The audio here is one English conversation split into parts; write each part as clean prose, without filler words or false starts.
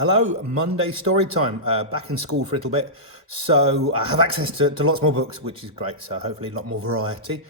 Hello, Monday story time. Back in school for a little bit, so I have access to lots more books, which is great. So hopefully a lot more variety.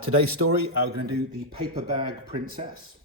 Today's story, we're going to do The Paper Bag Princess.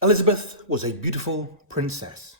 Elizabeth was a beautiful princess.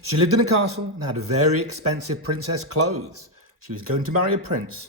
She lived in a castle and had very expensive princess clothes. She was going to marry a prince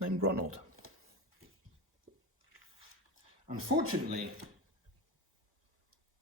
named Ronald. Unfortunately,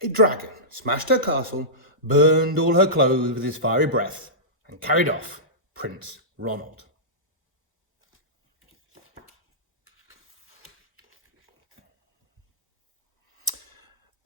a dragon smashed her castle, burned all her clothes with his fiery breath, and carried off Prince Ronald.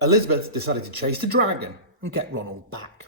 Elizabeth decided to chase the dragon and get Ronald back.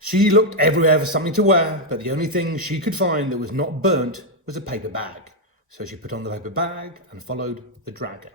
She looked everywhere for something to wear, but the only thing she could find that was not burnt was a paper bag. So she put on the paper bag and followed the dragon.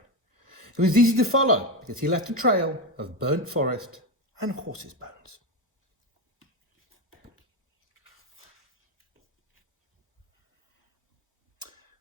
It was easy to follow because he left a trail of burnt forest and horses' bones.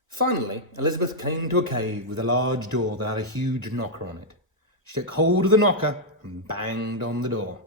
Finally, Elizabeth came to a cave with a large door that had a huge knocker on it. She took hold of the knocker and banged on the door.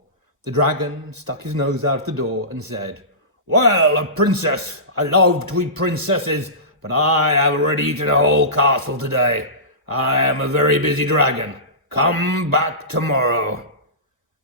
The dragon stuck his nose out the door and said, "Well, a princess. I love to eat princesses, but I have already eaten a whole castle today. I am a very busy dragon. Come back tomorrow."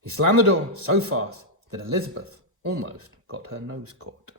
He slammed the door so fast that Elizabeth almost got her nose caught.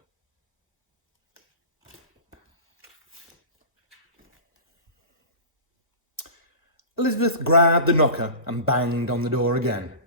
Elizabeth grabbed the knocker and banged on the door again.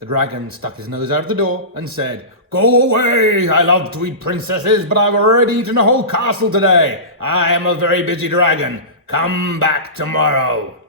The dragon stuck his nose out of the door and said, "Go away! I love to eat princesses, but I've already eaten a whole castle today. I am a very busy dragon. Come back tomorrow."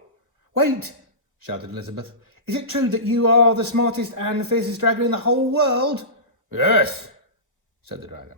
"Wait," shouted Elizabeth. "Is it true that you are the smartest and the fiercest dragon in the whole world?" "Yes," said the dragon.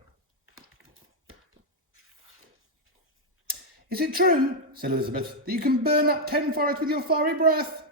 "Is it true," said Elizabeth, "that you can burn up 10 forests with your fiery breath?"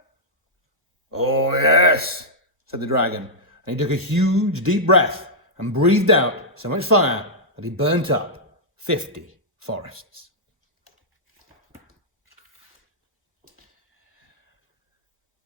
"Oh, yes," said the dragon, and he took a huge deep breath and breathed out so much fire that he burnt up 50 forests.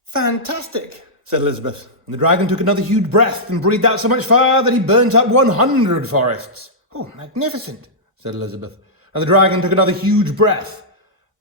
"Fantastic," said Elizabeth, and the dragon took another huge breath and breathed out so much fire that he burnt up 100 forests. "Oh, magnificent," said Elizabeth, and the dragon took another huge breath,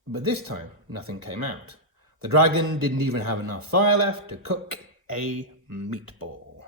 but this time nothing came out. The dragon didn't even have enough fire left to cook a meatball.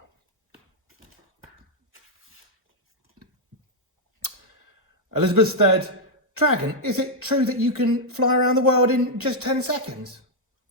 Elizabeth said, "Dragon, is it true that you can fly around the world in just 10 seconds?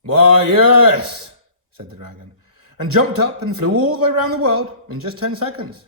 "Why, yes," said the dragon, and jumped up and flew all the way around the world in just 10 seconds.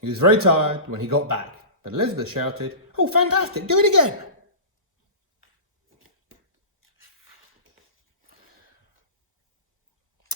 He was very tired when he got back, but Elizabeth shouted, "Oh, fantastic, do it again."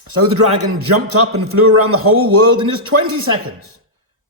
So the dragon jumped up and flew around the whole world in just 20 seconds.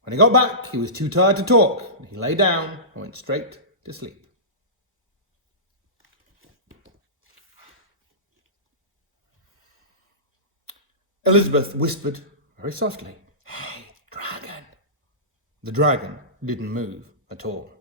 When he got back, he was too tired to talk. He lay down and went straight to sleep. Elizabeth whispered very softly, "Hey, dragon." The dragon didn't move at all.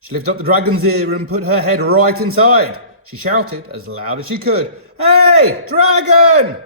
She lifted up the dragon's ear and put her head right inside. She shouted as loud as she could, "Hey, dragon!"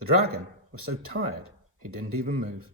The dragon was so tired he didn't even move.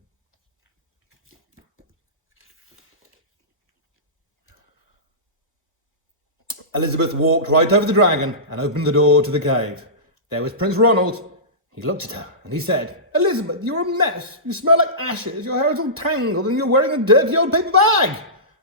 Elizabeth walked right over the dragon and opened the door to the cave. There was Prince Ronald. He looked at her and he said, "Elizabeth, you're a mess. You smell like ashes, your hair is all tangled, and you're wearing a dirty old paper bag.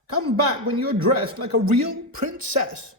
Come back when you're dressed like a real princess."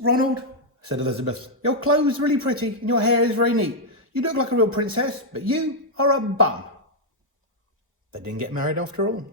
"Ronald," said Elizabeth, "your clothes are really pretty and your hair is very neat. You look like a real princess, but you are a bum." They didn't get married after all.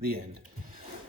The end.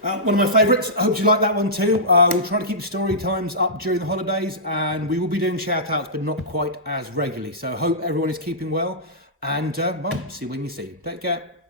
One of my favourites. I hope you like that one too. We'll try to keep story times up during the holidays, and we will be doing shout outs, but not quite as regularly. So I hope everyone is keeping well, and well, see you when you see you. Take care.